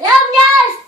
равняйсь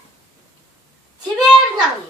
смирно.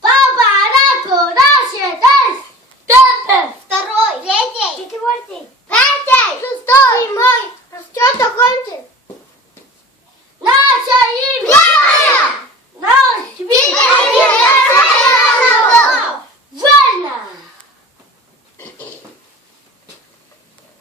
Папа, куда считаешь? Пятый, второй, третий, четвертый, пятый, шестой, седьмой. Что такое? Наше имя! Наш вид! Вольно!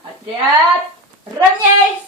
Отряд, равняйсь!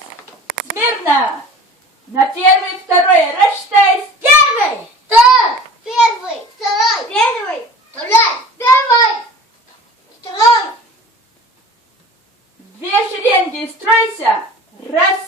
Смирно! На первый, второй, рассчитайся! Первый! Так! Первый! Второй! Первый! Второй! Первый! Второй! В две шеренги стройся! Раз,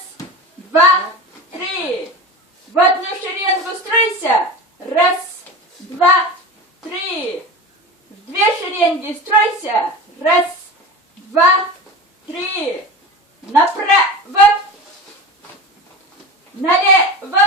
два, три! В одну шеренгу стройся! Раз, два, три! В две шеренги стройся! Раз, два, три! Направо! Налево!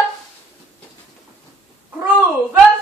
Кругом!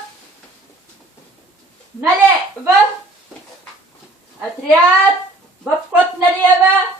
Налево! Отряд! В обход налево!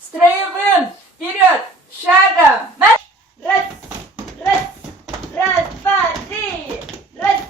Строевым! Вперед! Шагом! Марш! Раз, раз, раз, два, три! Раз,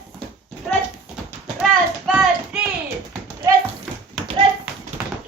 раз, раз, два, три! Раз, раз,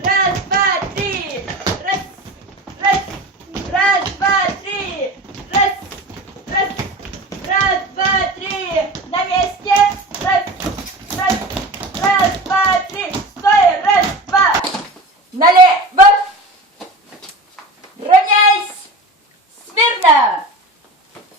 раз, два, три! Раз, раз, раз, два, три! Раз, раз, раз, два, три! На месте! Раз, раз, раз, два, три! Стой! Раз, два! Налево! Равняйсь! Смирно!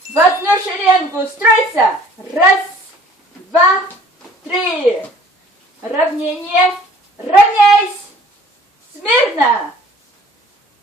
В одну шеренгу стройся! Раз, два, три! Равнение! Равняйсь! Смирно!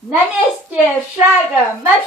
На месте шагом марш!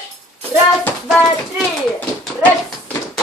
Раз, два, три! Раз,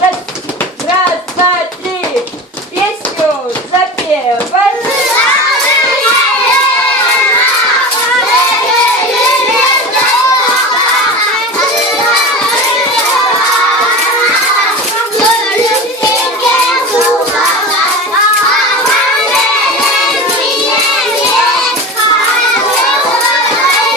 раз, раз, два, три! Песню запевай!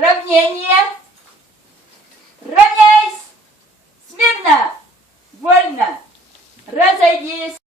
Равнение. Равняйсь. Смирно. Вольно. Разойдись.